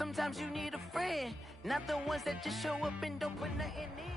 Sometimes you need a friend, not the ones that just show up and don't put nothing in.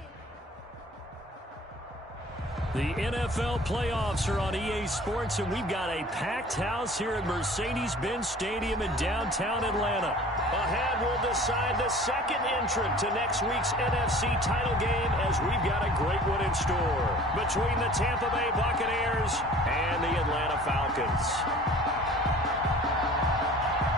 The NFL playoffs are on EA Sports, and we've got a packed house here at Mercedes-Benz Stadium in downtown Atlanta. Ahead, we'll decide the second entrant to next week's NFC title game, as we've got a great one in store between the Tampa Bay Buccaneers and the Atlanta Falcons.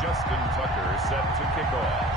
Justin Tucker set to kick off.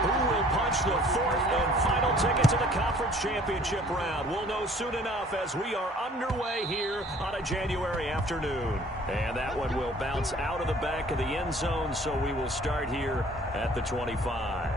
Who will punch the fourth and final ticket to the conference championship round? We'll know soon enough as we are underway here on a January afternoon. And that one will bounce out of the back of the end zone, so we will start here at the 25.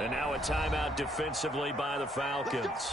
And now a timeout defensively by the Falcons.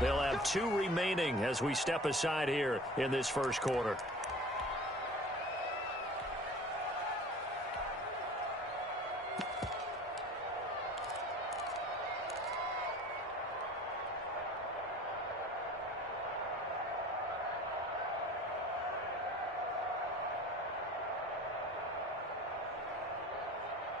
They'll have 2 remaining as we step aside here in this first quarter.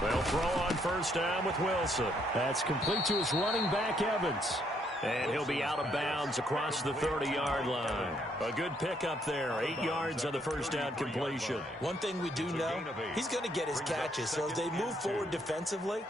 They'll throw on first down with Wilson. That's complete to his running back, Evans. And he'll be out of bounds across the 30-yard line. A good pickup there. 8 yards on the first down completion. One thing we do know, he's going to get his catches. So as they move forward defensively,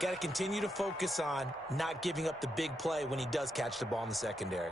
got to continue to focus on not giving up the big play when he does catch the ball in the secondary.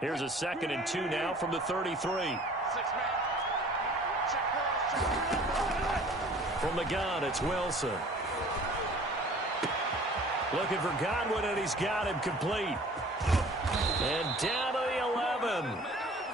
Here's a 2nd and 2 now from the 33. From the gun, it's Wilson. Looking for Godwin, and he's got him complete. And down to the 11.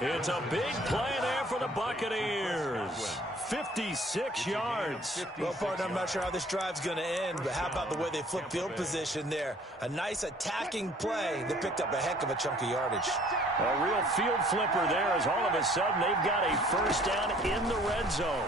It's a big play there for the Buccaneers. 56 yards. Well, partner, I'm not sure how this drive's going to end, but how about the way they flip field position there? A nice attacking play that picked up a heck of a chunk of yardage. A real field flipper there, as all of a sudden they've got a first down in the red zone.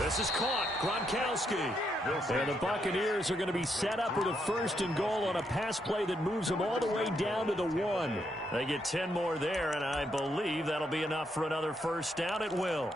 This is caught. Gronkowski. And the Buccaneers are going to be set up with a 1st and goal on a pass play that moves them all the way down to the 1. They get 10 more there, and I believe that'll be enough for another first down. It will.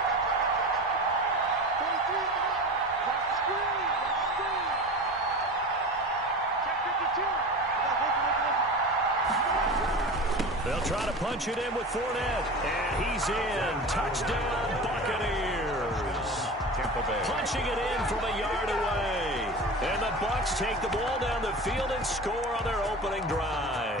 They'll try to punch it in with Fournette. And he's in. Touchdown, Buccaneers. Tampa Bay. Punching it in from a yard away. And the Bucs take the ball down the field and score on their opening drive.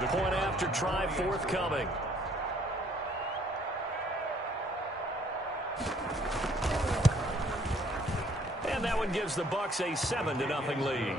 The point after try forthcoming. And that one gives the Bucs a 7-0 lead.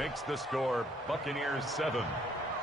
Makes the score Buccaneers 7,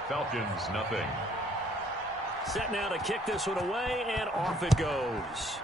Falcons 0. Set now to kick this one away, and off it goes.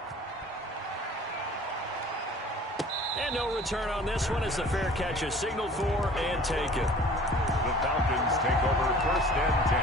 And no return on this one as the fair catch is signaled for and taken. The Falcons take over 1st and 10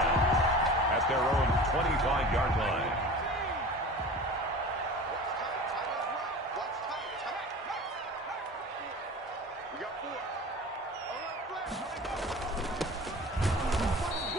at their own 25-yard line.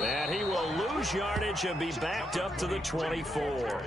And he will lose yardage and be backed up to the 24.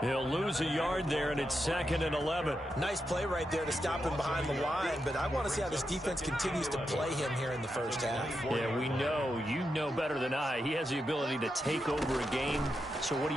He'll lose a yard there, and it's 2nd and 11. Nice play right there to stop him behind the line, but I want to see how this defense continues to play him here in the first half. Yeah, we know. You know better than I. He has the ability to take over a game. So what do?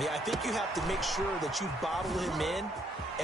Yeah, I think you have to make sure that you bottle him in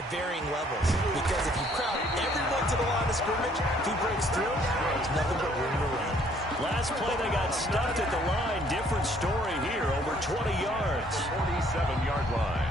at varying levels. Because if you crowd everyone to the line of scrimmage, if he breaks through, there's nothing but room to run. Last play, they got stuffed at the line. Different story here, over 20 yards. 47-yard line.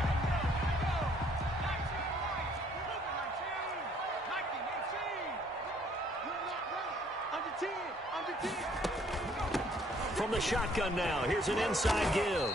From the shotgun now, here's an inside give.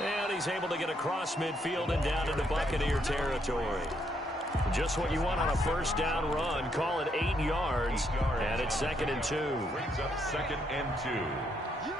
And he's able to get across midfield and down into Buccaneer territory. Just what you want on a first down run. Call it 8 yards, and it's 2nd and 2. Brings up 2nd and 2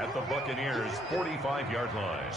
at the Buccaneers' 45-yard line.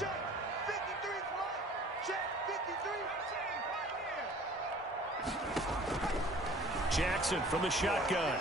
Jackson from the shotgun.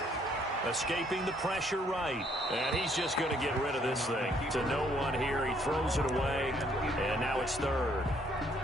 Escaping the pressure right. And he's just going to get rid of this thing. To no one here. He throws it away. And now it's 3rd.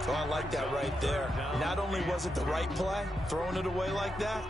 Oh, I like that right there. Not only was it the right play, throwing it away like that,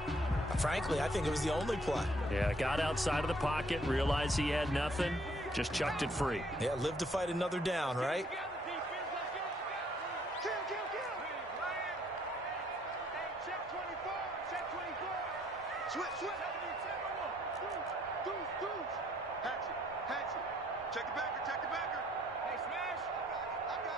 frankly, I think it was the only play. Yeah, got outside of the pocket, realized he had nothing, just chucked it free. Yeah, live to fight another down, right?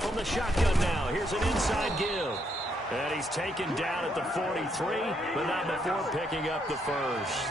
From the shotgun now, here's an inside give. And he's taken down at the 43, but not before picking up the first.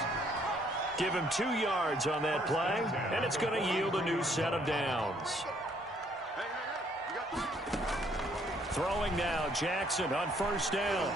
Give him 2 yards on that play, and it's going to yield a new set of downs. Throwing now, Jackson on first down.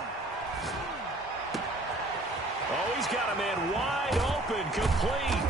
Oh, he's got a man wide open, complete.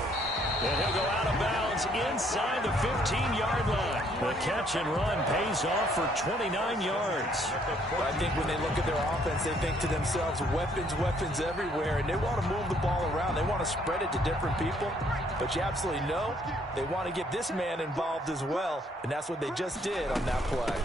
And he'll go out of bounds inside the 15-yard line. The catch and run pays off for 29 yards. I think when they look at their offense, they think to themselves, weapons, weapons everywhere, and they want to move the ball around. They want to spread it to different people. But you absolutely know they want to get this man involved as well, and that's what they just did on that play.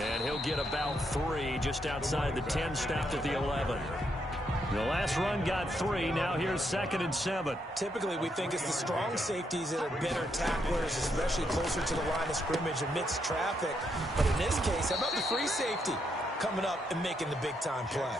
And he'll get about 3 just outside the 10, stopped at the 11. The last run got 3. Now here's 2nd and 7. Typically, we think it's the strong safeties that are better tacklers, especially closer to the line of scrimmage amidst traffic. But in this case, how about the free safety coming up and making the big-time play?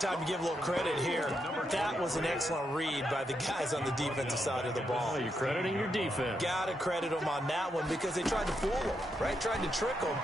Time to give a little credit here. That was an excellent read by the guys on the defensive side of the ball. Oh, you're crediting your defense. Got to credit them on that one because they tried to fool them, right? Tried to trick them.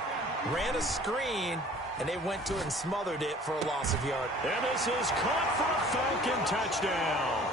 Ran a screen, and they went to it and smothered it for a loss of yard. And this is caught for a Falcon touchdown.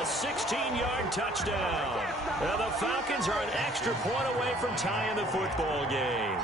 A 16-yard touchdown. Now the Falcons are an extra point away from tying the football game.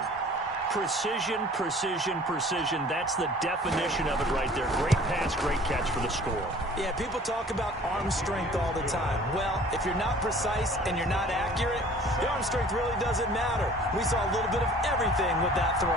Precision, precision, precision. That's the definition of it right there. Great pass, great catch for the score. Yeah, people talk about arm strength all the time. Well, if you're not precise and you're not accurate, the arm strength really doesn't matter. We saw a little bit of everything with that throw.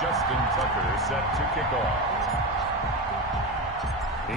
Justin Tucker set to kick off.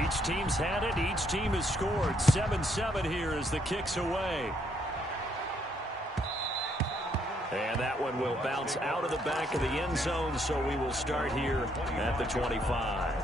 Each team's had it. Each team has scored. 7-7 here as the kick's away. And that one will bounce out of the back of the end zone, so we will start here at the 25.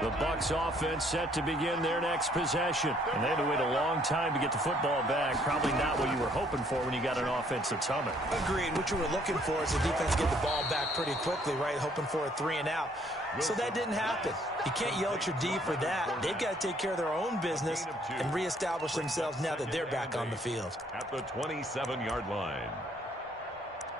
The Bucs offense set to begin their next possession. And they had to wait a long time to get the football back. Probably not what you were hoping for when you got an offense that's humming. Agreed. What you were looking for is the defense get the ball back pretty quickly, right? Hoping for a 3 and out. So that didn't happen. You can't yell at your D for that. They've got to take care of their own business and reestablish themselves now that they're back on the field. At the 27-yard line.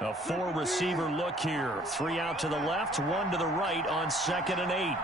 A 4-receiver look here. 3 out to the left, 1 to the right on 2nd and 8.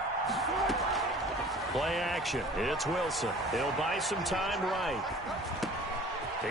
Play action. It's Wilson. He'll buy some time right.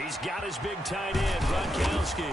He's got his big tight end, Gronkowski.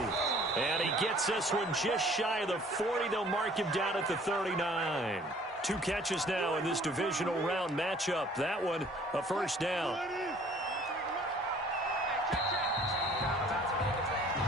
And he gets this one just shy of the 40. They'll mark him down at the 39. 2 catches now in this divisional round matchup. That one, a first down.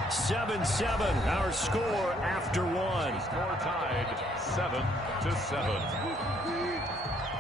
7-7, our score after 1. Score tied 7-7.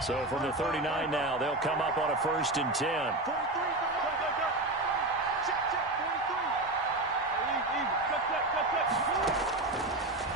So from the 39 now, they'll come up on a 1st and 10.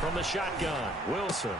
From the shotgun, Wilson.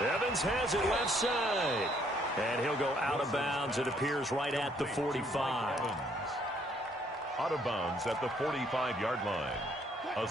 Evans has it left side. And he'll go out of bounds. It appears right at the 45. Out of bounds at the 45-yard line.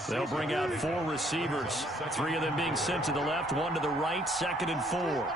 They'll bring out 4 receivers. 3 of them being sent to the left, 1 to the right, 2nd and 4.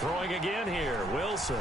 Throwing again here, Wilson.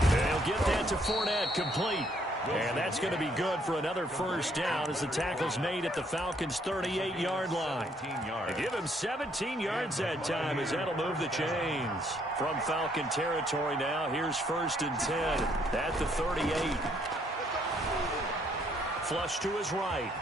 They'll get that to Fournette, complete. And that's going to be good for another first down as the tackle's made at the Falcons' 38-yard line. They give him 17 yards that time as that'll move the chains. From Falcon territory now, here's 1st and 10 at the 38. Flush to his right.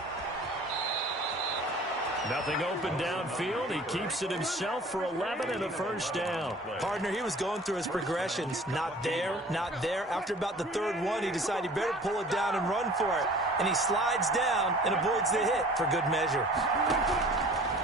Nothing open downfield. He keeps it himself for 11 and a first down. Partner, he was going through his progressions. Not there, not there. After about the 3rd one, he decided he better pull it down and run for it. And he slides down and avoids the hit for good measure.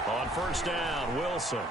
On first down, Wilson.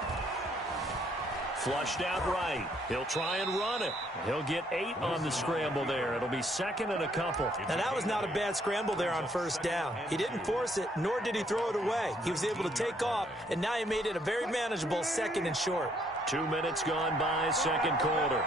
Flushed out right. He'll try and run it. He'll get 8 on the scramble there. It'll be 2nd and a couple. Now, that was not a bad scramble there on first down. He didn't force it, nor did he throw it away. He was able to take off, and now he made it a very manageable 2nd and short. 2 minutes gone by, 2nd quarter.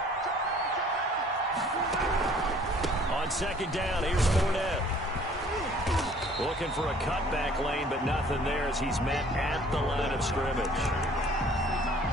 On 2nd down, here's Fournette. Looking for a cutback lane, but nothing there as he's met at the line of scrimmage.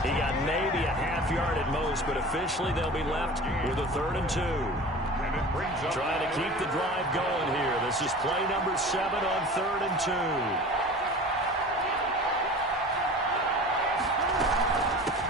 He got maybe a half yard at most, but officially they'll be left with a 3rd and 2. Trying to keep the drive going here. This is play number 7 on 3rd and 2.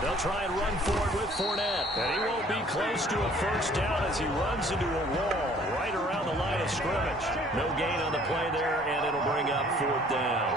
They'll try and run for it with Fournette. And he won't be close to a first down as he runs into a wall right around the line of scrimmage. No gain on the play there, and it'll bring up 4th down.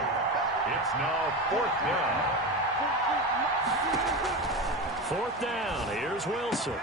It's now 4th down. 4th down, here's Wilson.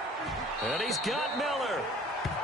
And he's got Miller.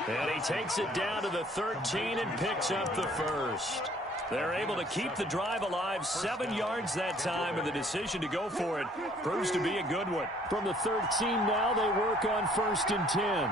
And he takes it down to the 13 and picks up the first. They're able to keep the drive alive, 7 yards that time, and the decision to go for it proves to be a good one. From the 13 now, they work on 1st and 10.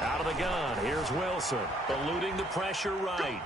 Out of the gun, here's Wilson, eluding the pressure right.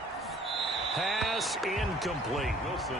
Pass incomplete.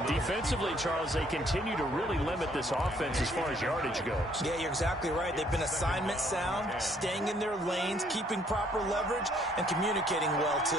Defensively, Charles, they continue to really limit this offense as far as yardage goes. Yeah, you're exactly right. They've been assignment sound, staying in their lanes, keeping proper leverage, and communicating well, too.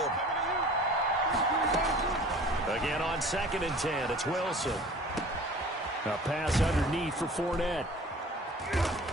Again on 2nd and 10, it's Wilson. A pass underneath for Fournette.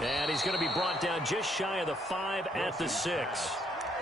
And he's going to be brought down just shy of the 5 at the 6.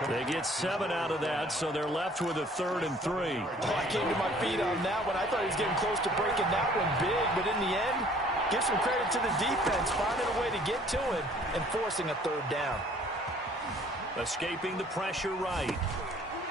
They get 7 out of that, so they're left with a 3rd and 3. Oh, I came to my feet on that one. I thought he was getting close to breaking that one big, but in the end, give some credit to the defense, finding a way to get to him and forcing a 3rd down. Escaping the pressure right.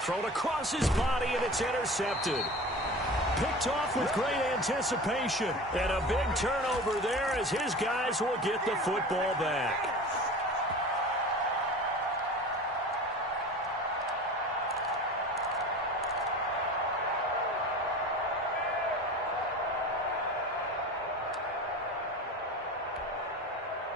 Thrown across his body, and it's intercepted. Picked off with great anticipation. And a big turnover there as his guys will get the football back.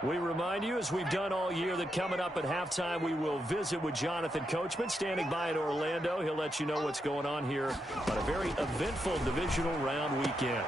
We remind you, as we've done all year, that coming up at halftime, we will visit with Jonathan Coachman, standing by in Orlando. He'll let you know what's going on here on a very eventful divisional round weekend.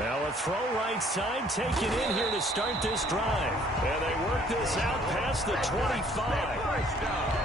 Now a throw right side taken in here to start this drive. And they work this out past the 25.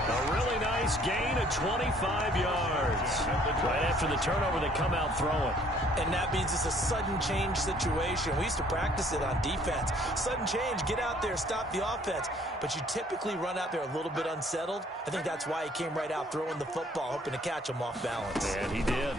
A really nice gain of 25 yards. Right after the turnover, they come out throwing. And that means it's a sudden change situation. We used to practice it on defense. Sudden change, get out there, stop the offense. But you typically run out there a little bit unsettled. I think that's why he came right out throwing the football, hoping to catch him off balance. And he did.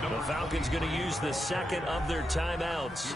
The Falcons going to use the second of their timeouts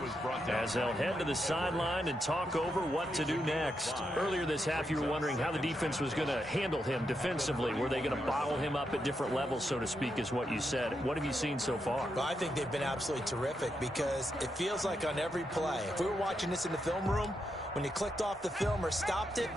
as they'll head to the sideline and talk over what to do next. Earlier this half, you were wondering how the defense was going to handle him defensively. Were they going to bottle him up at different levels, so to speak, is what you said. What have you seen so far? Well, I think they've been absolutely terrific because it feels like on every play, if we were watching this in the film room, when you clicked off the film or stopped it,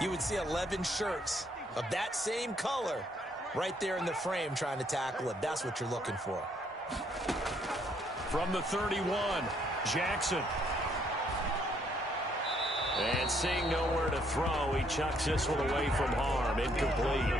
you would see 11 shirts of that same color right there in the frame trying to tackle it. That's what you're looking for. from the 31. Jackson. And seeing nowhere to throw, he chucks this one away from harm. Incomplete.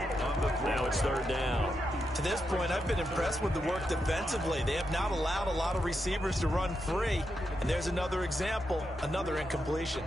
Now it's third down. To this point, I've been impressed with the work defensively. They have not allowed a lot of receivers to run free. And there's another example, another incompletion.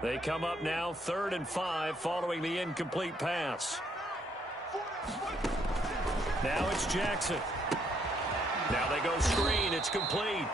They come up now 3rd and 5 following the incomplete pass. Now it's Jackson. Now they go screen. It's complete.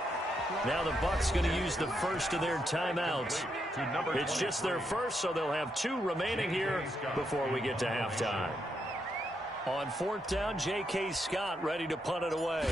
Now the Bucs going to use the first of their timeouts. It's just their first, so they'll have 2 remaining here before we get to halftime. On 4th down, J.K. Scott ready to punt it away.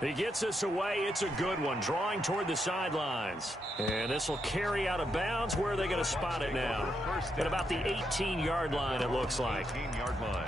He gets us away. It's a good one, drawing toward the sidelines. And this will carry out of bounds. Where are they going to spot it now? At about the 18-yard line, it looks like. 18-yard line.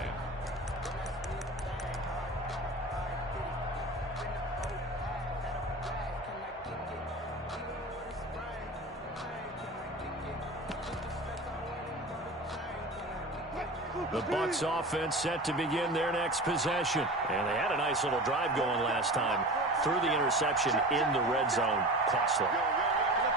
The Bucs offense set to begin their next possession. And they had a nice little drive going last time. Through the interception in the red zone. Costly.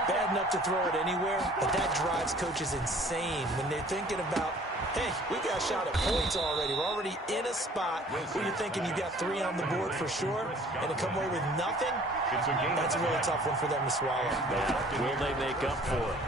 Bad enough to throw it anywhere, but that drives coaches insane when they're thinking about, hey, we got a shot at points already. We're already in a spot where you're thinking you got 3 on the board for sure, and to come away with nothing, that's a really tough one for them to swallow. Yeah. Will they make up for it?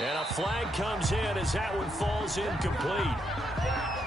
And a flag comes in as that one falls incomplete.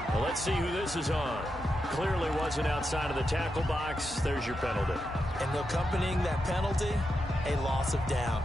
Well, let's see who this is on. Clearly wasn't outside of the tackle box. There's your penalty. And accompanying that penalty, a loss of down.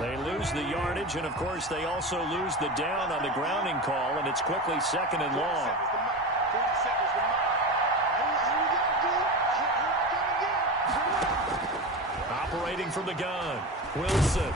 They lose the yardage, and, of course, they also lose the down on the grounding call, and it's quickly 2nd and long. Operating from the gun, Wilson.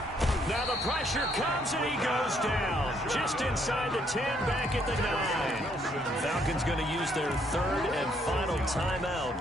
Now the pressure comes, and he goes down. Just inside the 10, back at the 9. Falcons going to use their 3rd and final timeout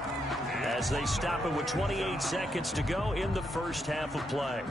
as they stop it with 28 seconds to go in the first half of play.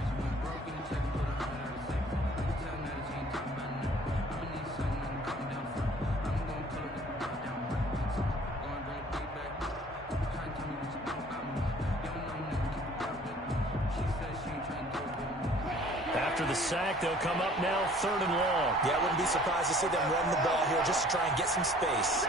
After the sack, they'll come up now 3rd and long. Yeah, I wouldn't be surprised to see them run the ball here just to try and get some space.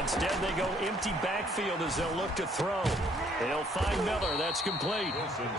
Instead, they go empty backfield as they'll look to throw. They'll find Miller. That's complete.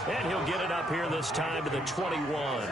And he'll get it up here this time to the 21.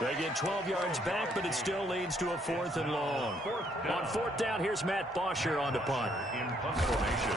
They get 12 yards back, but it still leads to a 4th and long. On 4th down, here's Matt Bosher on the punt. In punt formation.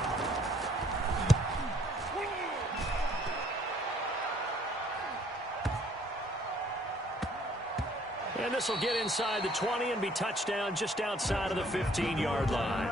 And this will get inside the 20 and be touchdown just outside of the 15-yard line.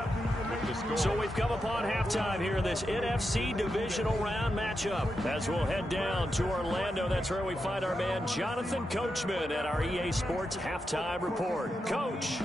So we've come upon halftime here in this NFC divisional round matchup. As we'll head down to Orlando, that's where we find our man Jonathan Coachman at our EA Sports Halftime Report. Coach.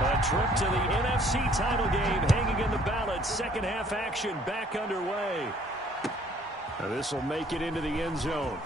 A trip to the NFC title game hanging in the balance. Second half action back underway. Now this will make it into the end zone.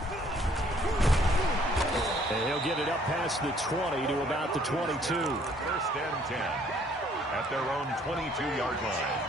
And he'll get it up past the 20 to about the 22. 1st and 10 at their own 22-yard line.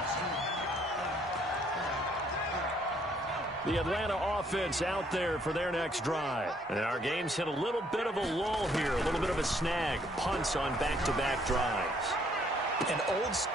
The Atlanta offense out there for their next drive. And our game's hit a little bit of a lull here, a little bit of a snag. Punts on back-to-back drives.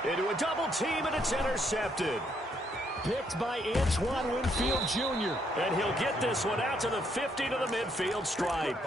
Into a double team, and it's intercepted. Picked by Antoine Winfield Jr. And he'll get this one out to the 50 to the midfield stripe.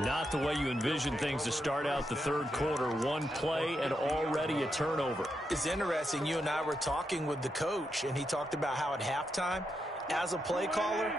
Not the way you envision things to start out the 3rd quarter. One play and already a turnover. It's interesting. You and I were talking with the coach, and he talked about how at halftime, as a play caller,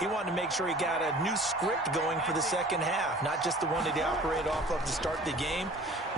He wanted to make sure he got a new script going for the second half, not just the one that he operated off of to start the game.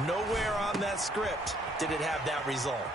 Nowhere on that script did it have that result.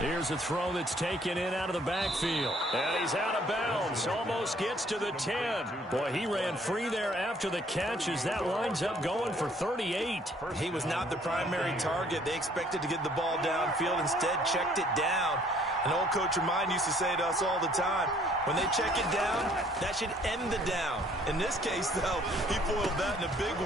Here's a throw that's taken in out of the backfield. And he's out of bounds. Almost gets to the 10. Boy, he ran free there after the catch as that winds up going for 38. He was not the primary target. They expected to get the ball downfield. Instead, checked it down. An old coach of mine used to say to us all the time, when they check it down, that should end the down. In this case, though, he foiled that in a big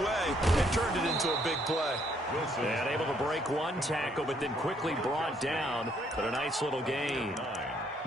way and turned it into a big play. And able to break one tackle, but then quickly brought down. But a nice little gain.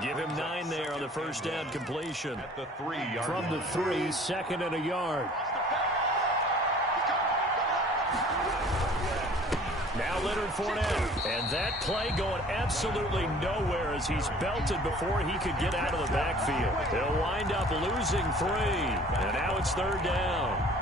Give him 9 there on the first down completion. From the 3, second and a yard. Now Leonard Fournette. And that play going absolutely nowhere as he's belted before he could get out of the backfield. He'll wind up losing 3. And now it's third down.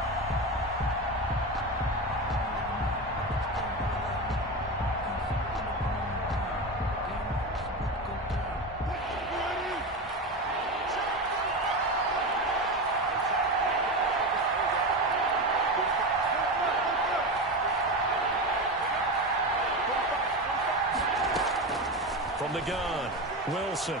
From the gun, Wilson.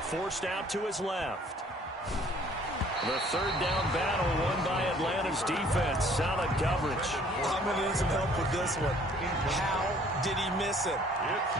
Forced out to his left. The third down battle won by Atlanta's defense. Solid coverage. I'm going to need some help with this one. How did he miss him?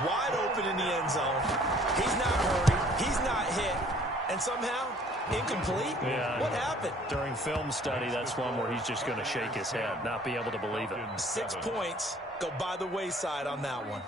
Wide open in the end zone. He's not hurried. He's not hit. And somehow, incomplete? Yeah. What happened? During film study, that's one where he's just going to shake his head, not be able to believe it. 6 points go by the wayside on that one.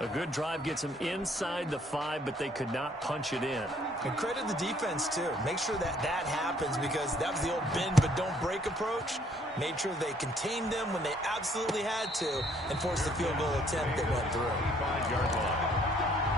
A good drive gets him inside the 5, but they could not punch it in. And credit the defense, too. Make sure that happens because that was the old bend but don't break approach. Made sure they contained them when they absolutely had to and forced the field goal attempt that went through. 5-yard line.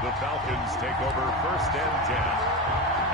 The Falcons take over first and 10.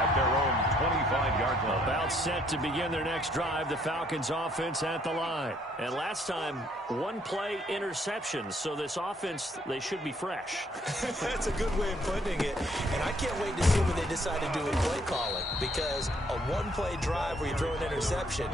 At their own 25-yard line. About set to begin their next drive. The Falcons offense at the line. And last time, 1-play interception. So this offense, they should be fresh. That's a good way of putting it. And I can't wait to see what they decide to do with play calling. Because a 1-play drive where you throw an interception,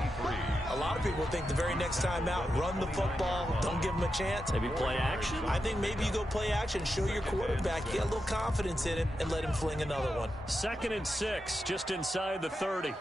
a lot of people think the very next time out, run the football, don't give them a chance. Maybe play action? I think maybe you go play action, show your quarterback, get a little confidence in him, and let him fling another one. 2nd and 6, just inside the 30.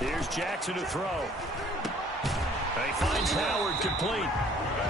Here's Jackson to throw. And he finds Howard complete.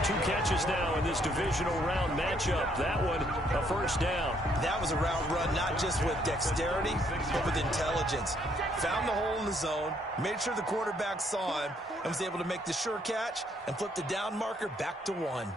2 catches now in this divisional round matchup. That one, a first down. That was a route run, not just with dexterity, but with intelligence. Found the hole in the zone, made sure the quarterback saw him, and was able to make the sure catch and flip the down marker back to 1.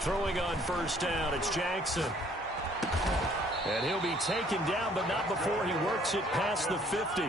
Throwing on first down, it's Jackson. And he'll be taken down, but not before he works it past the 50.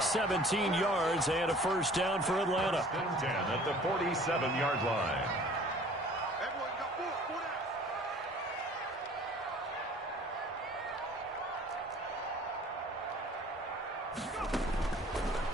17 yards and a first down for Atlanta. 10 at the 47-yard line.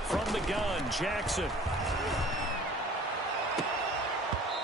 From the gun, Jackson.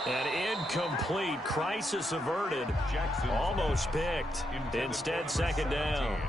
And incomplete. Crisis averted. Jackson Almost picked. Instead, second down.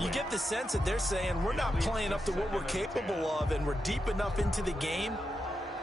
You get the sense that they're saying we're not playing up to what we're capable of, and we're deep enough into the game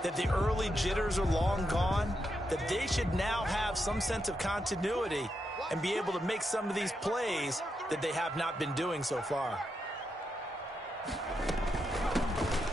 that the early jitters are long gone, that they should now have some sense of continuity and be able to make some of these plays that they have not been doing so far.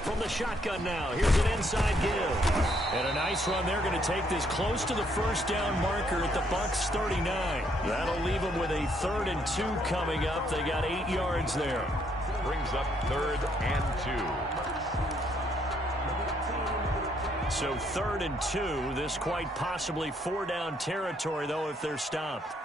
From the shotgun now, here's an inside give. And a nice run. They're going to take this close to the first down marker at the Bucs 39. That'll leave them with a 3rd and 2 coming up. They got 8 yards there. Brings up 3rd and 2. So 3rd and 2. This quite possibly 4-down territory, though, if they're stopped.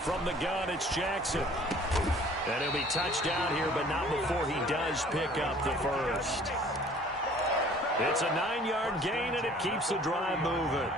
From the gun, it's Jackson. And he'll be touched down here, but not before he does pick up the first. It's a 9-yard gain, and it keeps the drive moving.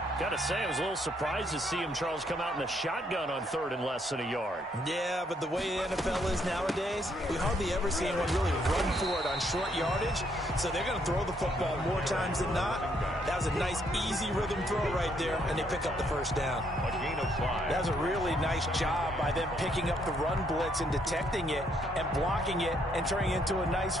Got to say, I was a little surprised to see him, Charles, come out in a shotgun on 3rd and less than a yard. Yeah, but the way the NFL is nowadays, we hardly ever see anyone really run for it on short yardage. So they're going to throw the football more times than not. That was a nice, easy rhythm throw right there, and they pick up the first down. A gain of 5. That was a really nice job by them picking up the run blitz and detecting it and blocking it and turning it into a nice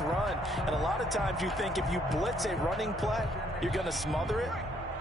run. And a lot of times you think if you blitz a running play, you're going to smother it.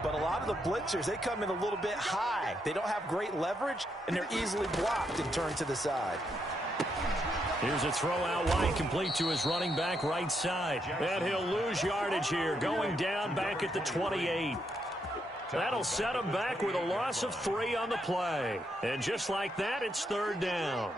But a lot of the blitzers, they come in a little bit high. They don't have great leverage, and they're easily blocked and turned to the side. Here's a throw out wide, complete to his running back right side. And he'll lose yardage here, going down back at the 28. That'll set him back with a loss of 3 on the play. And just like that, it's 3rd down.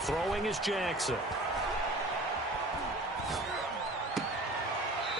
Throwing is Jackson.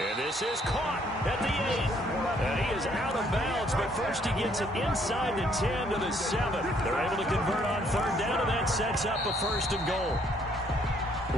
And this is caught at the 8. And he is out of bounds, but first he gets it inside the 10 to the 7. They're able to convert on 3rd down, and that sets up a 1st and goal.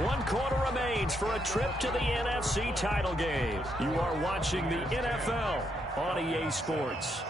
1 quarter remains for a trip to the NFC title game. You are watching the NFL on EA Sports.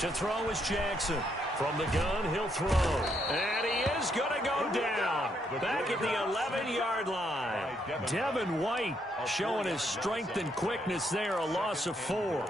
To throw is Jackson. From the gun, he'll throw. And he is going to go down. Back at the 11-yard line. Devin White showing his strength and quickness there. A loss of 4.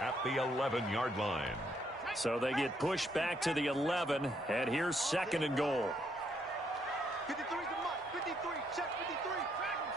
At the 11-yard line. So they get pushed back to the 11. And here's 2nd and goal. 53 to Mike. 53. Check 53. Drag him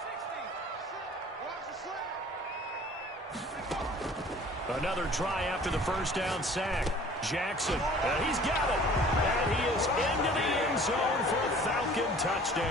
60. Another try after the first down sack. Jackson, and he's got it. And he is into the end zone for a Falcon touchdown.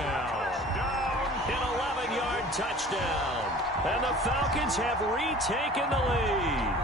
An 11-yard touchdown. And the Falcons have retaken the lead.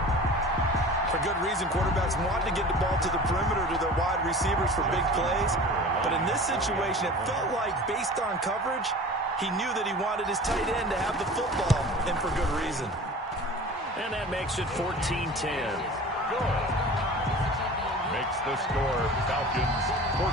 For good reason, quarterbacks want to get the ball to the perimeter to their wide receivers for big plays. But in this situation, it felt like based on coverage, he knew that he wanted his tight end to have the football, and for good reason. And that makes it 14-10. Makes the score Falcons 14,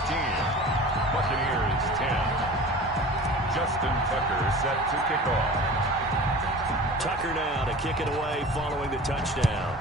Buccaneers 10. Justin Tucker set to kick off. Tucker now to kick it away following the touchdown.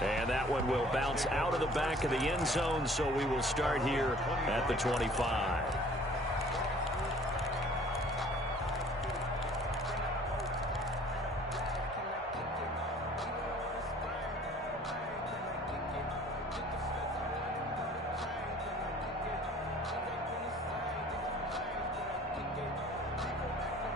And that one will bounce out of the back of the end zone, so we will start here at the 25.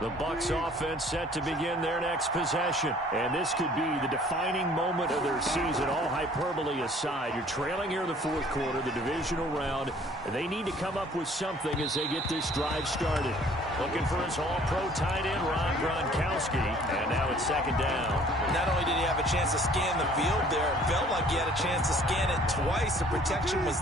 The Bucs offense set to begin their next possession. And this could be the defining moment of their season, all hyperbole aside. You're trailing here in the 4th quarter, the divisional round, and they need to come up with something as they get this drive started. Looking for his all-pro tight end, Ron Gronkowski, and now it's 2nd down. Not only did he have a chance to scan the field there, it felt like he had a chance to scan it twice. The protection was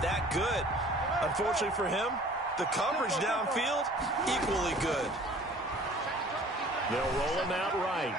that good. Unfortunately for him, the coverage downfield, equally good. They'll roll him out right.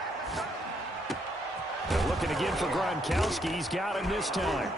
They're looking again for Gronkowski. He's got him this time.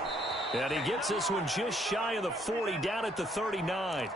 And he gets this one just shy of the 40, down at the 39.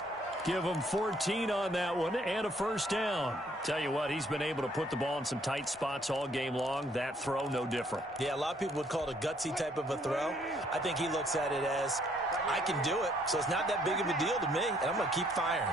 Give him 14 on that one and a 1st down. Tell you what, he's been able to put the ball in some tight spots all game long. That throw, no different. Yeah, a lot of people would call it a gutsy type of a throw. I think he looks at it as, I can do it, so it's not that big of a deal to me, and I'm going to keep firing.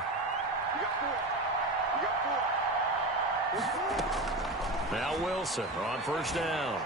You got 4. You got 4. Now Wilson on 1st down.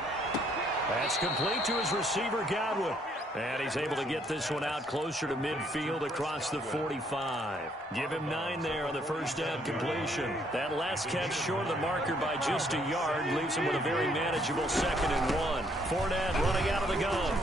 That's complete to his receiver, Godwin. And he's able to get this one out closer to midfield across the 45. Give him 9 there on the 1st down completion. That last catch short of the marker by just a yard leaves him with a very manageable 2nd and 1. Fournette running out of the gun.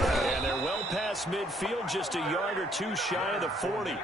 And they're well past midfield, just a yard or 2 shy of the 40.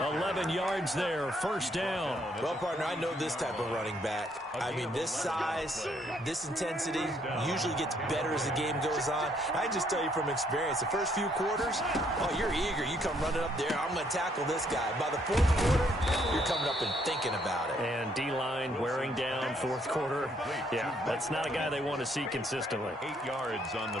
11 yards there, 1st down. Well, partner, I know this type of running back. I mean, this size, this intensity usually gets better as the game goes on. I just tell you from experience, the first few quarters, oh, you're eager. You come running up there, I'm going to tackle this guy. By the 4th quarter, you're coming up and thinking about it. And D-line wearing down 4th quarter. Yeah, that's not a guy they want to see consistently. 8 yards on the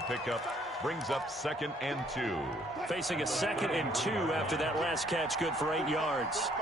pickup Brings up 2nd and 2. Facing a 2nd and 2 after that last catch, good for 8 yards.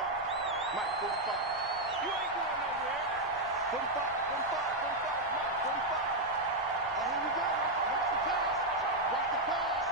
Mike, 45. You ain't going nowhere. 45, 45, 45, Mike, 45. Oh, here we go. Watch the pass. Watch the pass.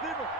Deeper.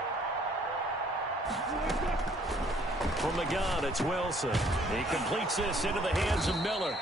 From the gun, it's Wilson. He completes this into the hands of Miller.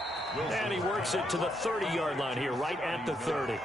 And he works it to the 30-yard line here, right at the 30.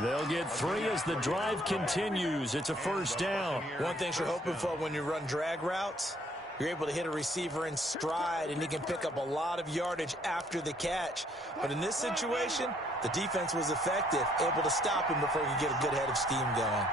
They'll get 3 as the drive continues. It's a first down. One thing you're hoping for when you run drag routes, you're able to hit a receiver in stride, and he can pick up a lot of yardage after the catch. But in this situation, the defense was effective, able to stop him before he could get a good head of steam going.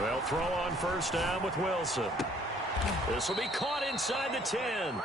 They'll throw on first down with Wilson. This will be caught inside the 10.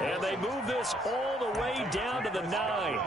And they move this all the way down to the 9.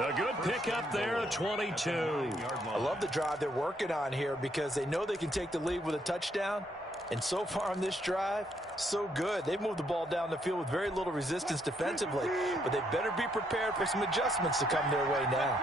A good pickup there at 22. I love the drive they're working on here because they know they can take the lead with a touchdown. And so far on this drive, so good. They've moved the ball down the field with very little resistance defensively. But they better be prepared for some adjustments to come their way now.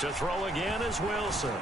To throw again is Wilson.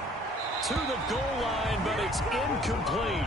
To the goal line, but it's incomplete.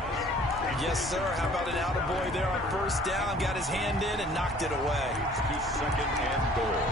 Yes, sir. How about an attaboy there on first down? Got his hand in and knocked it away. To 2nd and goal.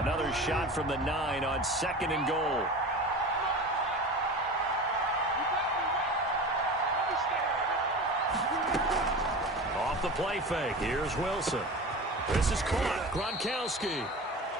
Another shot from the 9 on 2nd and goal. Off the play fake. Here's Wilson. This is caught. Gronkowski.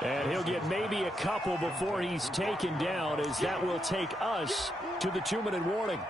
And he'll get maybe a couple before he's taken down, as that will take us to the 2-minute warning.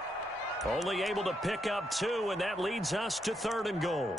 Only able to pick up 2, and that leads us to 3rd and goal.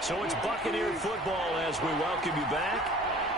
So it's Buccaneer football as we welcome you back.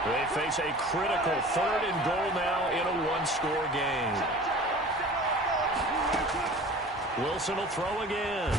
They face a critical 3rd and goal now in a 1-score game. Wilson will throw again.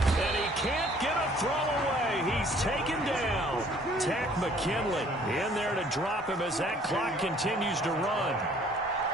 And he can't get a throw away. He's taken down. Tack McKinley in there to drop him as that clock continues to run.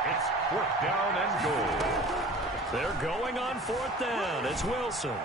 It's 4th down and goal. They're going on 4th down. It's Wilson.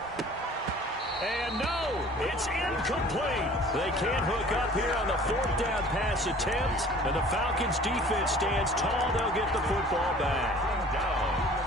And no, it's incomplete. They can't hook up here on the 4th down pass attempt. And the Falcons defense stands tall. They'll get the football back. Down.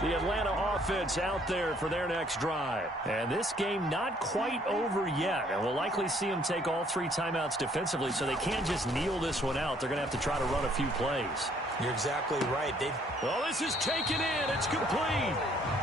The Atlanta offense out there for their next drive. And this game not quite over yet. And we'll likely see them take all 3 timeouts defensively, so they can't just kneel this one out. They're going to have to try to run a few plays. You're exactly right. Well, this is taken in. It's complete.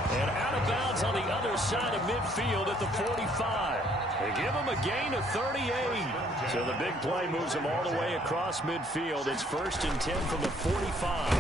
And out of bounds on the other side of midfield at the 45. They give them a gain of 38. So the big play moves them all the way across midfield. It's 1st and 10 from the 45.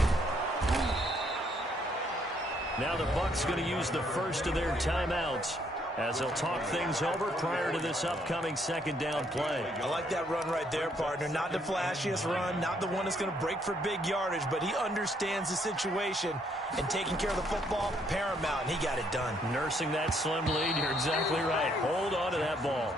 Now the Bucs going to use the first of their timeouts as they'll talk things over prior to this upcoming 2nd down play. I like that run right there, partner. Not the flashiest run, not the one that's going to break for big yardage, but he understands the situation, and taking care of the football, paramount, and he got it done. Nursing that slim lead, you're exactly right. Hold on to that ball.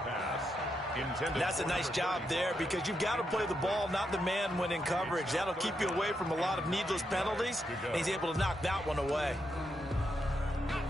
That's a nice job there because you've got to play the ball, not the man when in coverage. That'll keep you away from a lot of needless penalties, and he's able to knock that one away.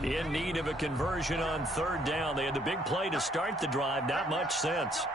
In need of a conversion on 3rd down. They had the big play to start the drive. Not much sense.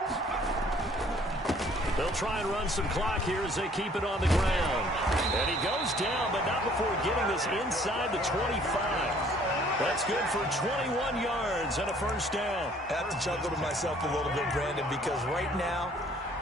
They'll try and run some clock here as they keep it on the ground. And he goes down, but not before getting this inside the 25. That's good for 21 yards and a first down. I have to chuckle to myself a little bit, Brandon, because right now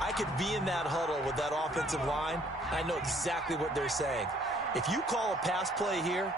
I could be in that huddle with that offensive line. I know exactly what they're saying. If you call a pass play here,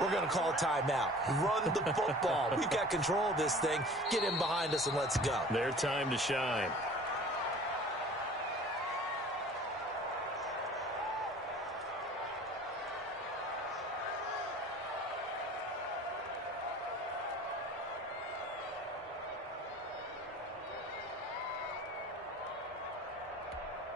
we're going to call a timeout. Run the football. We've got control of this thing. Get in behind us and let's go. Their time to shine.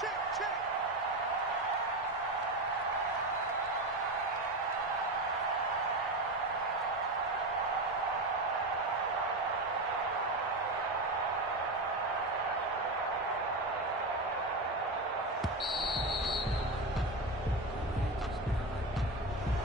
check.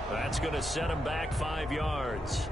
That's going to set him back 5 yards.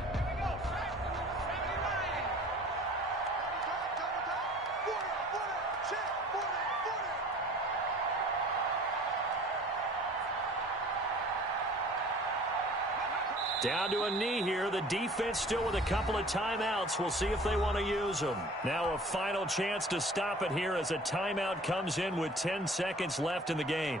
Down to a knee here. The defense still with a couple of timeouts. We'll see if they want to use them. Now a final chance to stop it here as a timeout comes in with 10 seconds left in the game.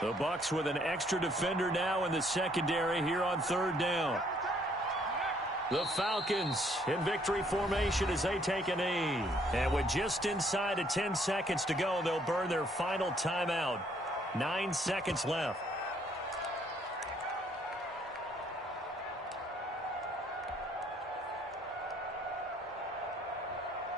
The Bucs with an extra defender now in the secondary here on 3rd down. The Falcons in victory formation as they take a knee. And with just inside of 10 seconds to go, they'll burn their final timeout. 9 seconds left.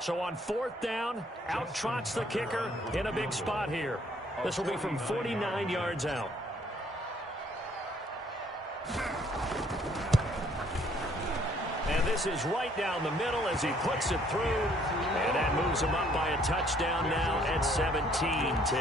So on 4th down, out trots the kicker in a big spot here. This will be from 49 yards out. And this is right down the middle as he puts it through. And that moves him up by a touchdown now at 17-10.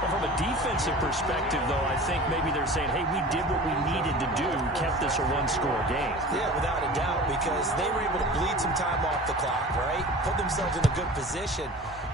Well, from a defensive perspective, though, I think maybe they're saying, hey, we did what we needed to do, kept this a one-score game. Yeah, without a doubt, because they were able to bleed some time off the clock, right? Put themselves in a good position,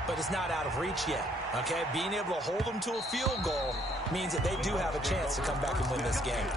but it's not out of reach yet, okay? Being able to hold them to a field goal means that they do have a chance to come back and win this game.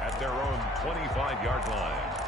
At their own 25-yard line.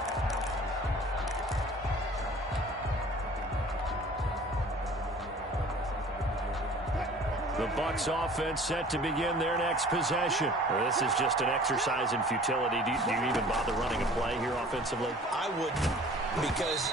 The Bucs offense set to begin their next possession. Well, this is just an exercise in futility. Do you even bother running a play here offensively? I wouldn't, because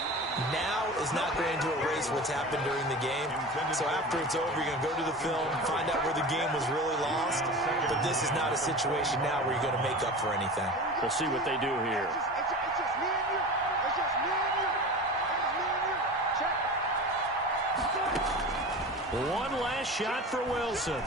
now is not going to erase what's happened during the game. So after it's over, you're going to go to the film, find out where the game was really lost. But this is not a situation now where you're going to make up for anything. We'll see what they do here. It's just me and you. It's just me and you. It's me and you. Check. One last shot for Wilson.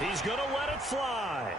He's going to let it fly.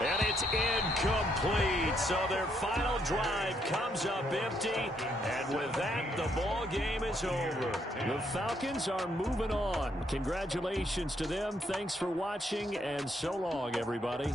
And it's incomplete. So their final drive comes up empty. And with that, the ball game is over. The Falcons are moving on. Congratulations to them. Thanks for watching, and so long, everybody.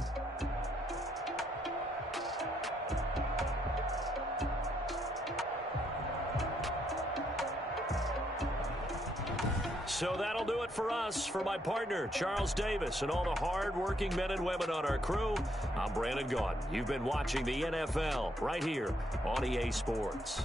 So that'll do it for us. For my partner, Charles Davis, and all the hard-working men and women on our crew, I'm Brandon Gaudin. You've been watching the NFL right here on EA Sports.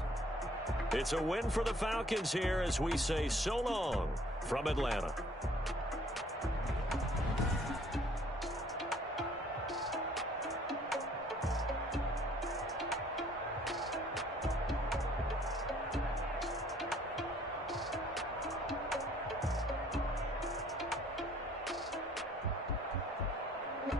It's a win for the Falcons here as we say so long from Atlanta.